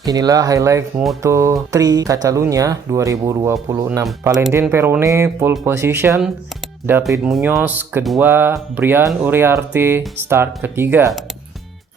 Inilah highlight Moto3 Catalunya 2026. Valentin Perone pole position, David Muñoz kedua, Brian Uriarte start ketiga.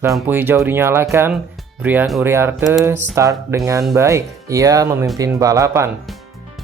Lampu hijau dinyalakan, Brian Uriarte start dengan baik, ia memimpin balapan.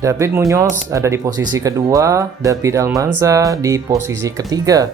David Muñoz ada di posisi kedua, David Almanza di posisi ketiga.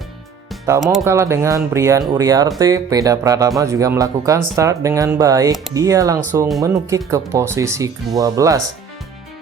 Tak mau kalah dengan Brian Uriarte, Peda Pratama juga melakukan start dengan baik, dia langsung menukik ke posisi ke-12.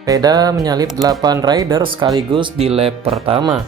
Peda menyalip 8 rider sekaligus di lap pertama.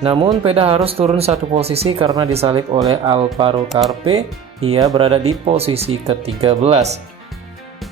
Namun Peda harus turun satu posisi karena disalip oleh Alvaro Carpe, ia berada di posisi ke-13.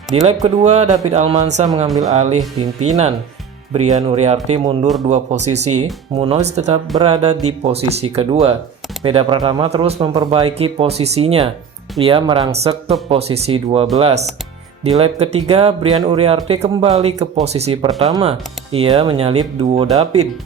Di lap kedua, David Almanza mengambil alih pimpinan. Brian Uriarte mundur 2 posisi, Munoz tetap berada di posisi kedua. Peda Pratama terus memperbaiki posisinya, ia merangsek ke posisi 12. Di lap ketiga, Brian Uriarte kembali ke posisi pertama, ia menyalip duo David.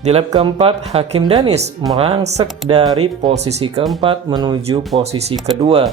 Di lap keempat, Hakim Danis merangsek dari posisi keempat menuju posisi kedua.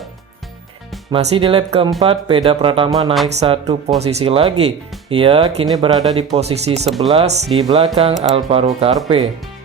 Masih di lap keempat, Peda Pratama naik satu posisi lagi. Ia kini berada di posisi 11 di belakang Alvaro Carpe.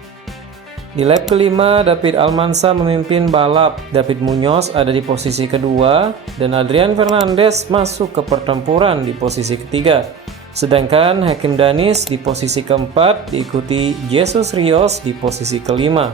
Di lap kelima, David Almanza memimpin balap. David Muñoz ada di posisi kedua dan Adrian Fernandez masuk ke pertempuran di posisi ketiga. Sedangkan Hakim Danis di posisi keempat diikuti Jesus Rios di posisi kelima.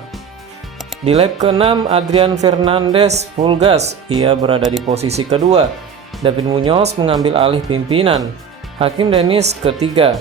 Di lap ke-6, Adrian Fernandez full gas, ia berada di posisi kedua. David Muñoz mengambil alih pimpinan, Hakim Danis ketiga.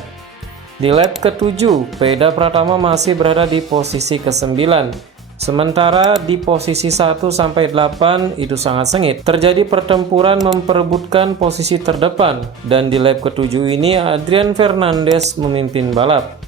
Di lap ke-7, Peda Pratama masih berada di posisi ke-9. Sementara di posisi 1-8 itu sangat sengit. Terjadi pertempuran memperebutkan posisi terdepan, dan di lap ke-7 ini Adrian Fernandez memimpin balap.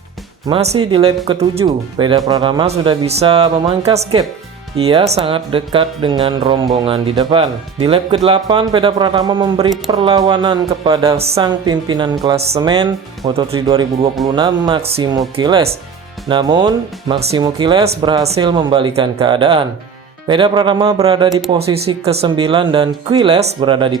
Masih di lap ke-7, Peda Pratama sudah bisa memangkas gap. Ia sangat dekat dengan rombongan di depan. Di lap ke-8, Peda Pratama memberi perlawanan kepada sang pimpinan klasemen Moto3 2026 Máximo Quilez. Namun, Máximo Quilez berhasil membalikan keadaan. Peda Pratama berada di posisi ke-9 dan Quilez berada di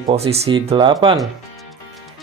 posisi 8.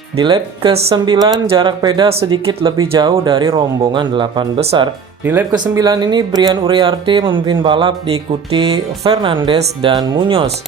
Di lap ke-9, jarak Peda sedikit lebih jauh dari rombongan 8 besar. Di lap ke-9 ini, Brian Uriarte memimpin balap diikuti Fernandez dan Muñoz.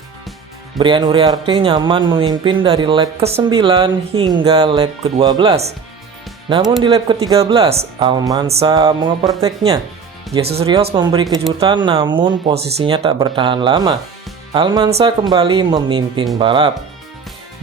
Brian Uriarte nyaman memimpin dari lap ke-9 hingga lap ke-12. Namun di lap ke-13, Almanza mengovertake-nya. Jesus Rios memberi kejutan namun posisinya tak bertahan lama. Almanza kembali memimpin balap.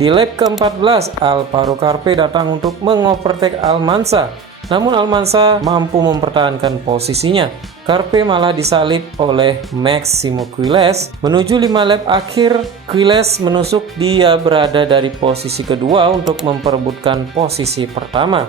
Di lap ke-14, Alvaro Carpe datang untuk mengovertake Almanza. Namun Almanza mampu mempertahankan posisinya. Carpe malah disalip oleh Máximo Quilez. Menuju 5 lap akhir, Quilez menusuk, dia berada dari posisi kedua untuk memperebutkan posisi pertama.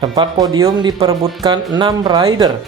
Tempat podium diperebutkan 6 rider.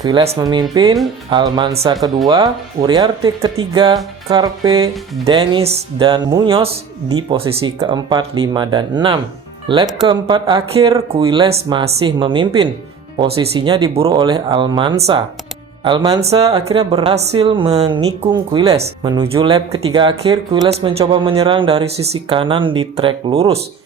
Quilez memimpin, Almanza kedua, Uriarte ketiga, Carpe, Danis, dan Muñoz di posisi keempat, 5, dan 6. Lap keempat akhir, Quilez masih memimpin. Posisinya diburu oleh Almanza. Almanza akhirnya berhasil menikung Quilez. Menuju lap ketiga akhir, Quilez mencoba menyerang dari sisi kanan di trek lurus.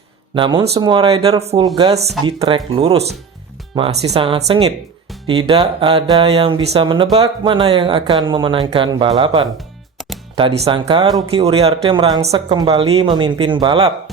Namun semua rider full gas di trek lurus. Masih sangat sengit. Tidak ada yang bisa menebak mana yang akan memenangkan balapan. Tak disangka Rookie Uriarte merangsek kembali memimpin balap.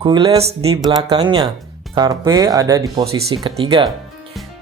Quilez di belakangnya, Carpe ada di posisi ketiga.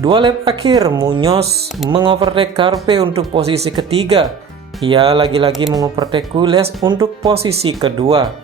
2 lap akhir, Muñoz mengovertake Carpe untuk posisi ketiga. Ia lagi-lagi mengovertake Quilez untuk posisi kedua.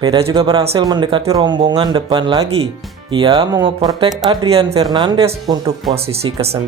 Peda juga berhasil mendekati rombongan depan lagi. Ia mengovertake Adrian Fernandez untuk posisi ke-9.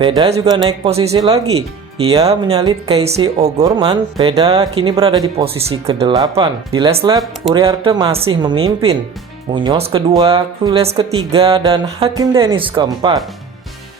Peda juga naik posisi lagi. Ia menyalip Casey O'Gorman. Peda kini berada di posisi ke-8. Di last lap, Uriarte masih memimpin. Muñoz kedua, Quilez ketiga, dan Hakim Danis keempat.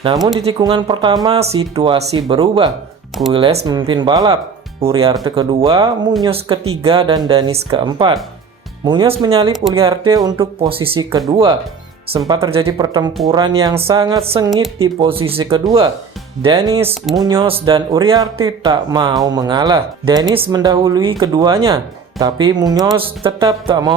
Namun di tikungan pertama, situasi berubah. Quilez memimpin balap. Uriarte kedua, Muñoz ketiga, dan Danis keempat. Muñoz menyalip Uriarte untuk posisi kedua. Sempat terjadi pertempuran yang sangat sengit di posisi kedua. Danis, Muñoz, dan Uriarte tak mau mengalah. Danis mendahului keduanya. Tapi Munoz tetap tak mau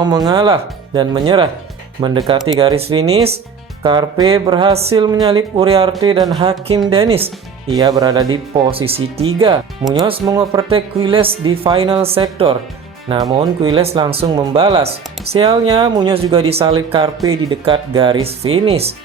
mengalah dan menyerah. Mendekati garis finish, Carpe berhasil menyalip Uriarte dan Hakim Dennis. Ia berada di posisi 3. Munoz mengovertake Quiles di final sektor. Namun Quiles langsung membalas. Sialnya Munoz juga disalip Carpe di dekat garis finish.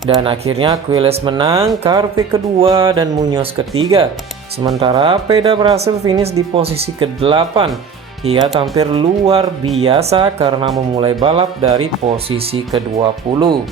Dan akhirnya Quiles menang, Carpe kedua dan Munoz ketiga. Sementara Peda berhasil finish di posisi ke-8. Ia tampil luar biasa karena memulai balap dari posisi ke-20.